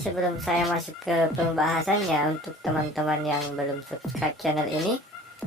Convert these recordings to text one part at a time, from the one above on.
sebelum saya masuk ke pembahasannya, untuk teman-teman yang belum subscribe channel ini,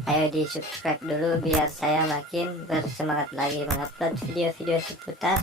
ayo di subscribe dulu biar saya makin bersemangat lagi mengupload video-video seputar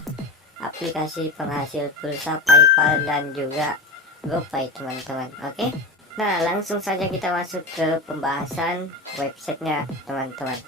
aplikasi penghasil pulsa PayPal dan juga GoPay teman-teman. Oke, nah langsung saja kita masuk ke pembahasan websitenya teman-teman.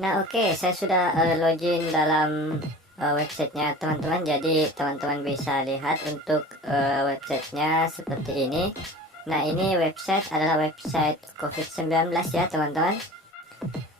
Nah oke, saya sudah login dalam websitenya teman-teman. Jadi teman-teman bisa lihat untuk websitenya seperti ini. Nah ini website adalah website COVID-19 ya teman-teman.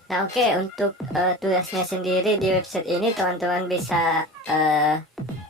Nah oke, untuk tugasnya sendiri di website ini teman-teman bisa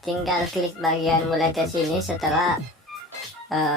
tinggal klik bagian mulai tes ini setelah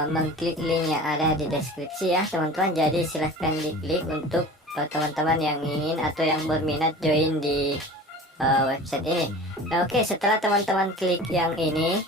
mengklik link yang ada di deskripsi ya teman-teman. Jadi silahkan diklik untuk teman-teman yang ingin atau yang berminat join di website ini. Nah oke, setelah teman-teman klik yang ini,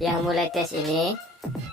yang mulai tes ini,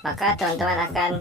maka teman-teman akan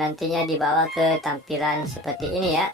nantinya dibawa ke tampilan seperti ini ya.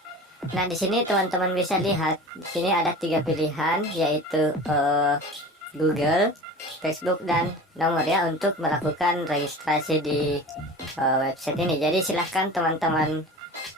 Nah di sini teman-teman bisa lihat, di sini ada 3 pilihan, yaitu Google, Facebook, dan nomor ya untuk melakukan registrasi di website ini. Jadi silahkan teman-teman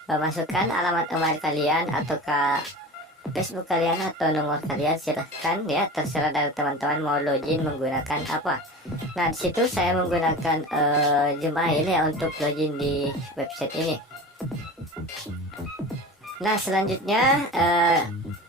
masukkan alamat email kalian atau ke Facebook kalian atau nomor kalian, silahkan ya, terserah dari teman-teman mau login menggunakan apa. Nah disitu saya menggunakan Gmail ya untuk login di website ini. Nah selanjutnya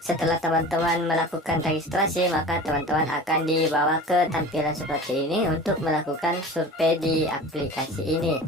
setelah teman-teman melakukan registrasi, maka teman-teman akan dibawa ke tampilan seperti ini untuk melakukan survei di aplikasi ini.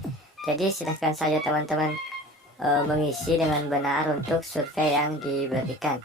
Jadi silahkan saja teman-teman mengisi dengan benar untuk survei yang diberikan.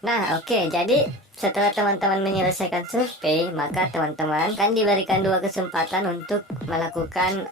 Nah oke, jadi setelah teman-teman menyelesaikan survei, maka teman-teman akan diberikan 2 kesempatan untuk melakukan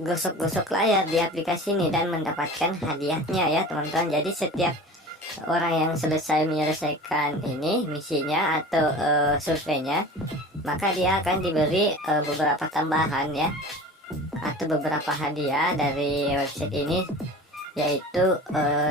gosok-gosok layar di aplikasi ini dan mendapatkan hadiahnya ya teman-teman. Jadi setiap orang yang selesai menyelesaikan ini misinya atau surveinya, maka dia akan diberi beberapa tambahan ya, atau beberapa hadiah dari website ini, yaitu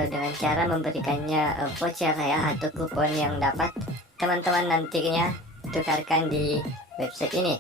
dengan cara memberikannya voucher ya, atau kupon yang dapat teman-teman nantinya tukarkan di website ini.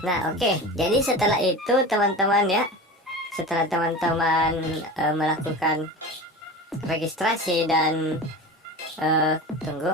Nah oke, jadi setelah itu teman-teman ya, setelah teman-teman melakukan registrasi dan tunggu.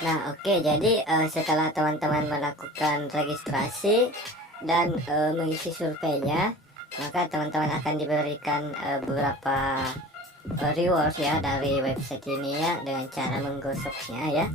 Nah oke, jadi setelah teman-teman melakukan registrasi dan mengisi surveinya, maka teman-teman akan diberikan beberapa reward ya dari website ini ya, dengan cara menggosoknya ya,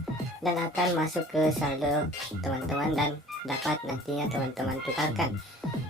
dan akan masuk ke saldo teman-teman dan dapat nantinya teman-teman tukarkan.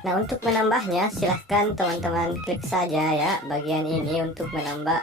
Nah untuk menambahnya, silahkan teman-teman klik saja ya bagian ini untuk menambah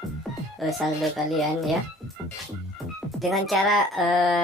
saldo kalian ya, dengan cara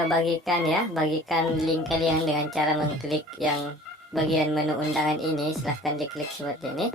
bagikan link kalian dengan cara mengklik yang bagian menu undangan ini. Silahkan diklik seperti ini,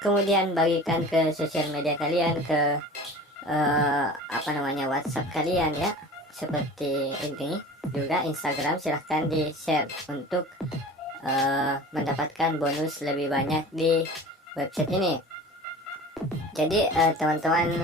kemudian bagikan ke sosial media kalian, ke WhatsApp kalian ya, seperti ini. Juga Instagram silahkan di share untuk mendapatkan bonus lebih banyak di website ini. Jadi teman-teman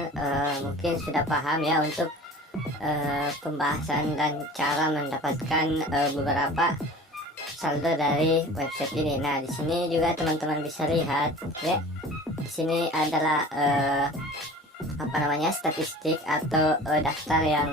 mungkin sudah paham ya untuk pembahasan dan cara mendapatkan beberapa saldo dari website ini. Nah di sini juga teman-teman bisa lihat ya, di sini adalah statistik atau daftar yang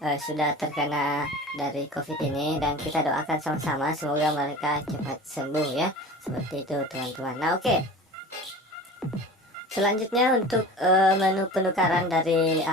sudah terkena dari COVID ini, dan kita doakan sama-sama semoga mereka cepat sembuh ya, seperti itu teman-teman. Nah oke, selanjutnya untuk menu penukaran dari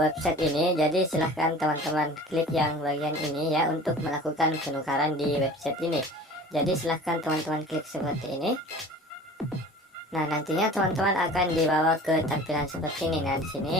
website ini, jadi silahkan teman-teman klik yang bagian ini ya untuk melakukan penukaran di website ini. Jadi silahkan teman-teman klik seperti ini. Nah nantinya teman-teman akan dibawa ke tampilan seperti ini. Nah di sini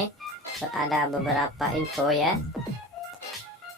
ada beberapa info ya.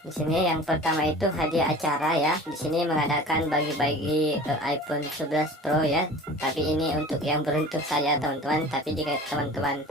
Di sini yang pertama itu hadiah acara ya. Di sini mengadakan bagi-bagi iPhone 11 Pro ya. Tapi ini untuk yang beruntung saja teman-teman. Tapi jika teman-teman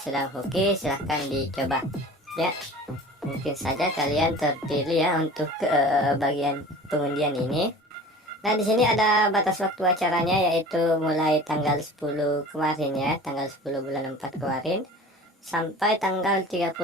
sedang hoki, silahkan dicoba ya. Mungkin saja kalian terpilih ya untuk bagian pengundian ini. Nah di sini ada batas waktu acaranya, yaitu mulai tanggal 10 kemarin ya, tanggal 10 bulan 4 kemarin sampai tanggal 31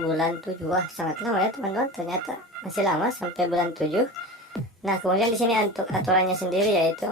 bulan 7. Wah, sangat lama ya teman-teman, ternyata masih lama sampai bulan 7. Nah, kemudian di sini untuk aturannya sendiri, yaitu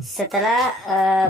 setelah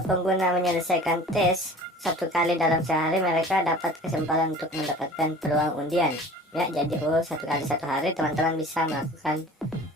pengguna menyelesaikan tes 1 kali dalam sehari, mereka dapat kesempatan untuk mendapatkan peluang undian. Ya, jadi 1 kali 1 hari teman-teman bisa melakukan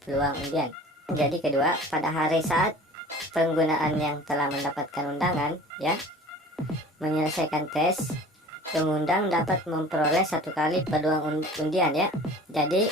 peluang undian. Jadi kedua, pada hari saat penggunaan yang telah mendapatkan undangan, ya, menyelesaikan tes, pengundang dapat memperoleh 1 kali peluang undian, ya. Jadi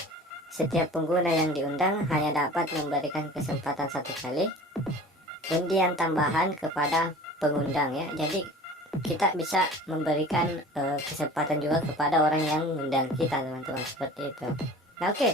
setiap pengguna yang diundang hanya dapat memberikan kesempatan 1 kali undian tambahan kepada pengundang, ya. Jadi kita bisa memberikan kesempatan juga kepada orang yang mengundang kita, teman-teman, seperti itu. Nah, oke.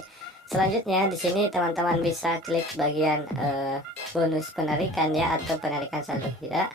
Selanjutnya di sini teman-teman bisa klik bagian bonus penarikan, ya, atau penarikan saldo tidak.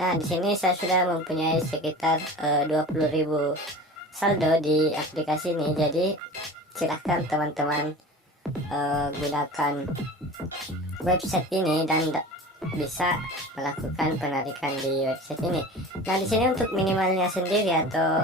Nah, di sini saya sudah mempunyai sekitar 20.000 saldo di aplikasi ini. Jadi silahkan teman-teman gunakan website ini dan bisa melakukan penarikan di website ini. Nah, di sini untuk minimalnya sendiri atau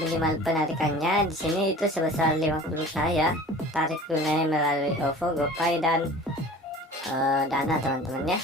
minimal penarikannya di sini itu sebesar 50k, ya. Tarik tunai melalui OVO, GoPay dan Dana, teman-teman, ya.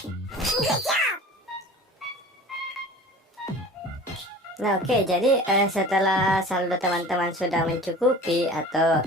Nah, oke, jadi setelah saldo teman-teman sudah mencukupi atau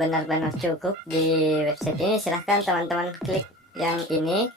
benar-benar cukup di website ini, silahkan teman-teman klik yang ini,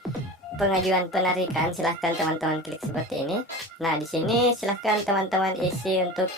pengajuan penarikan. Silahkan teman-teman klik seperti ini. Nah, di sini silahkan teman-teman isi untuk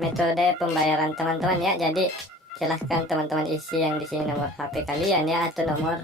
metode pembayaran teman-teman, ya. Jadi silahkan teman-teman isi yang di sini nomor HP kalian, ya, atau nomor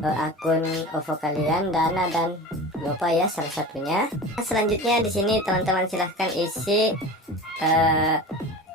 akun OVO kalian, Dana dan GoPay, ya, salah satunya. Selanjutnya di sini teman-teman silahkan isi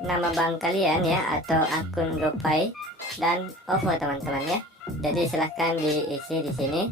nama bank kalian, ya, atau akun GoPay dan OVO, teman-teman, ya. Jadi silahkan diisi di sini.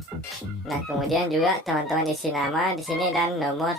Nah, kemudian juga teman-teman isi nama di sini dan nomor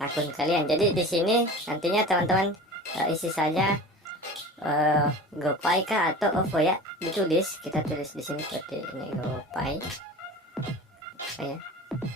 akun kalian. Jadi di sini nantinya teman-teman isi saja GoPay kah atau OVO, ya. Ditulis, kita tulis di sini seperti ini, GoPay, ya.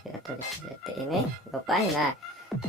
Kita tulis seperti ini, GoPay. Nah,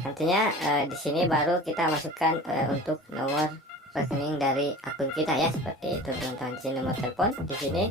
nantinya di sini baru kita masukkan untuk nomor rekening dari akun kita, ya, seperti itu, teman-teman. Di sini nomor telepon, di sini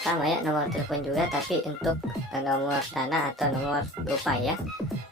sama, ya, nomor telepon juga, tapi untuk nomor Dana atau nomor GoPay, ya,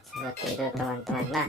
seperti itu, teman-teman. Nah,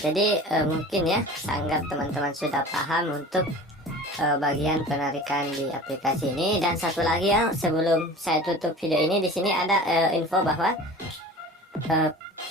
jadi mungkin, ya, sangat teman-teman sudah paham untuk bagian penarikan di aplikasi ini. Dan satu lagi, ya, sebelum saya tutup video ini, di sini ada info bahwa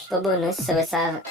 pebonus sebesar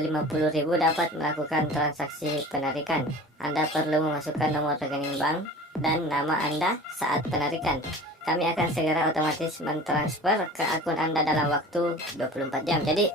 50.000 dapat melakukan transaksi penarikan. Anda perlu memasukkan nomor rekening bank dan nama Anda saat penarikan. Kami akan segera otomatis mentransfer ke akun Anda dalam waktu 24 jam. Jadi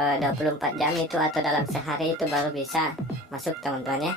24 jam itu atau dalam sehari itu baru bisa masuk, teman-teman, ya.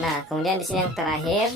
Nah, kemudian di sini yang terakhir,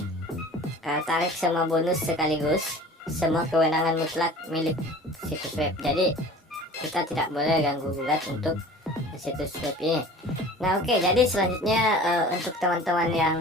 tarik semua bonus sekaligus. Semua kewenangan mutlak milik situs web. Jadi kita tidak boleh ganggu gugat untuk situs web ini. Nah, oke, jadi selanjutnya untuk teman-teman yang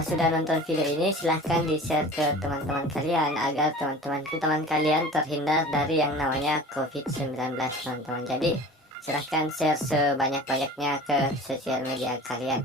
sudah nonton video ini, silahkan di-share ke teman-teman kalian agar teman-teman kalian terhindar dari yang namanya COVID-19, teman-teman. Jadi silahkan share sebanyak-banyaknya ke sosial media kalian.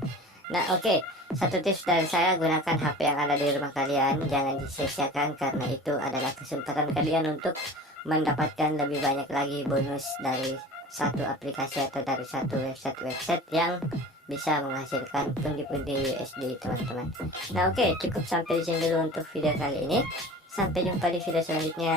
Nah, oke, satu tips dari saya, gunakan HP yang ada di rumah kalian, jangan disia-siakan, karena itu adalah kesempatan kalian untuk mendapatkan lebih banyak lagi bonus dari satu aplikasi atau dari satu website yang bisa menghasilkan pundi-pundi USD, teman-teman. Nah, oke, cukup sampai di sini dulu untuk video kali ini. Sampai jumpa di video selanjutnya.